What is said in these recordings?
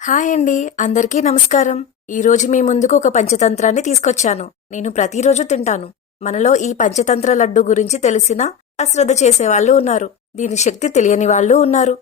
Hi అండి, అందరికీ నమస్కారం. ఈరోజు మీ ముందుకు ఒక పంచతంత్రాన్ని తీసుకొచ్చాను. నేను ప్రతిరోజు తింటాను. మనలో ఈ పంచతంత్ర లడ్డు గురించి తెలిసిన అశ్రద్ధ చేసేవాళ్ళు ఉన్నారు. దీని శక్తి తెలియని వాళ్ళు ఉన్నారు.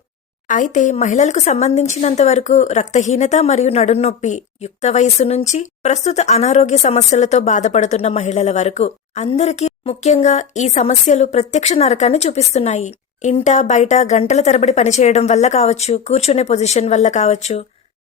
అయితే మహిళలకు సంబంధించినంత వరకు రక్తహీనత మరియు నడుంనొప్పి, యుక్త వయసు నుంచి ప్రస్తుత అనారోగ్య సమస్యలతో బాధపడుతున్న మహిళల వరకు అందరికీ ముఖ్యంగా ఈ సమస్యలు ప్రత్యక్ష నరకాన్ని చూపిస్తున్నాయి. ఇంట బయట గంటల తరబడి పనిచేయడం వల్ల కావచ్చు, కూర్చునే పొజిషన్ వల్ల కావచ్చు,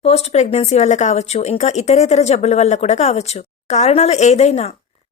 పోస్ట్ ప్రెగ్నెన్సీ వల్ల కావచ్చు, ఇంకా ఇతరేతర జబ్బుల వల్ల కూడా కావచ్చు. కారణాలు ఏదైనా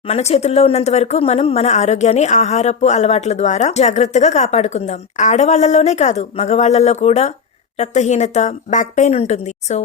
మన చేతుల్లో ఉన్నంత వరకు మనం మన ఆరోగ్యాన్ని ఆహారపు అలవాట్ల ద్వారా జాగ్రత్తగా కాపాడుకుందాం. ఆడవాళ్లలోనే కాదు, మగవాళ్లలో కూడా రక్తహీనత, బ్యాక్ పెయిన్ ఉంటుంది. సో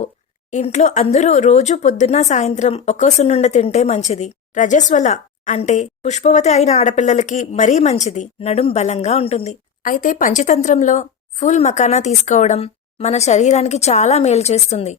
ఇంట్లో అందరూ రోజు పొద్దున్న సాయంత్రం ఒక్కో సున్నుండ తింటే మంచిది. రజస్వల అంటే పుష్పవతి అయిన ఆడపిల్లలకి మరీ మంచిది. నడుం బలంగా ఉంటుంది. అయితే పంచతంత్రంలో ఫుల్ మకానా తీసుకోవడం మన శరీరానికి చాలా మేలు చేస్తుంది.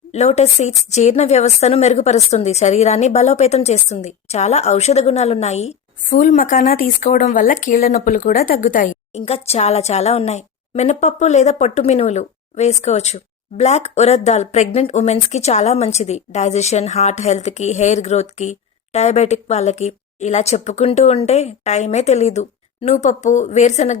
లోటస్ సీడ్స్ జీర్ణ వ్యవస్థను మెరుగుపరుస్తుంది, శరీరాన్ని బలోపేతం చేస్తుంది. చాలా ఔషధ గుణాలున్నాయి. ఫుల్ మకానా తీసుకోవడం వల్ల కీళ్ల నొప్పులు కూడా తగ్గుతాయి. ఇంకా చాలా చాలా ఉన్నాయి. మినపప్పు లేదా పొట్టు మినువులు వేసుకోవచ్చు. Black urad dal pregnant womens కి చాలా మంచిది. డైజెషన్, హార్ట్ హెల్త్ కి, హెయిర్ గ్రోత్ కి, డయాబెటిక్ వాళ్ళకి, ఇలా చెప్పుకుంటూ ఉంటే టైమే తెలీదు. నూపప్పు, వేరుశనగ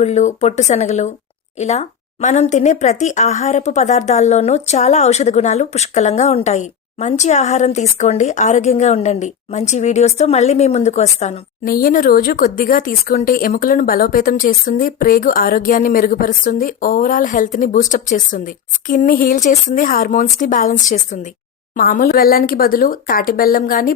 గుళ్ళు, పొట్టు శనగలు, ఇలా మనం తినే ప్రతి ఆహారపు పదార్థాల్లోనూ చాలా ఔషధ గుణాలు పుష్కలంగా ఉంటాయి. మంచి ఆహారం తీసుకోండి, ఆరోగ్యంగా ఉండండి. మంచి వీడియోస్తో మళ్ళీ మీ ముందుకు వస్తాను. నెయ్యిని రోజు కొద్దిగా తీసుకుంటే ఎముకలను బలోపేతం చేస్తుంది, ప్రేగు ఆరోగ్యాన్ని మెరుగుపరుస్తుంది, ఓవరాల్ హెల్త్ ని బూస్టప్ చేస్తుంది, స్కిన్ ని హీల్ చేస్తుంది, హార్మోన్స్ ని బ్యాలెన్స్ చేస్తుంది. మామూలు బెల్లానికి బదులు తాటి బెల్లం గాని,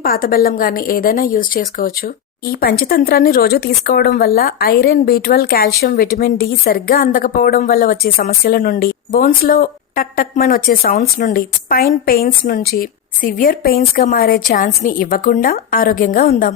పాత బెల్లం గాని ఏదైనా యూజ్ చేసుకోవచ్చు. ఈ పంచతంత్రాన్ని రోజు తీసుకోవడం వల్ల iron, B12, calcium, vitamin D సరిగ్గా అందకపోవడం వల్ల వచ్చే సమస్యల నుండి, బోన్స్ లో టక్ టక్ మని వచ్చే సౌండ్స్ నుండి, స్పైన్ పెయిన్స్ నుంచి సివియర్ పెయిన్స్ గా మారే ఛాన్స్ ని ఇవ్వకుండా ఆరోగ్యంగా ఉందాం.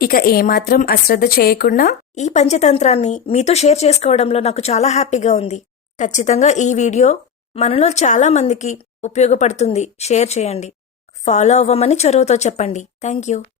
ఇక ఏమాత్రం అశ్రద్ధ చేయకుండా ఈ పంచతంత్రాన్ని మీతో షేర్ చేసుకోవడంలో నాకు చాలా హ్యాపీగా ఉంది. ఖచ్చితంగా ఈ వీడియో మనలో చాలా మందికి ఉపయోగపడుతుంది. షేర్ చేయండి, ఫాలో అవ్వమని చొరవతో చెప్పండి. Thank you.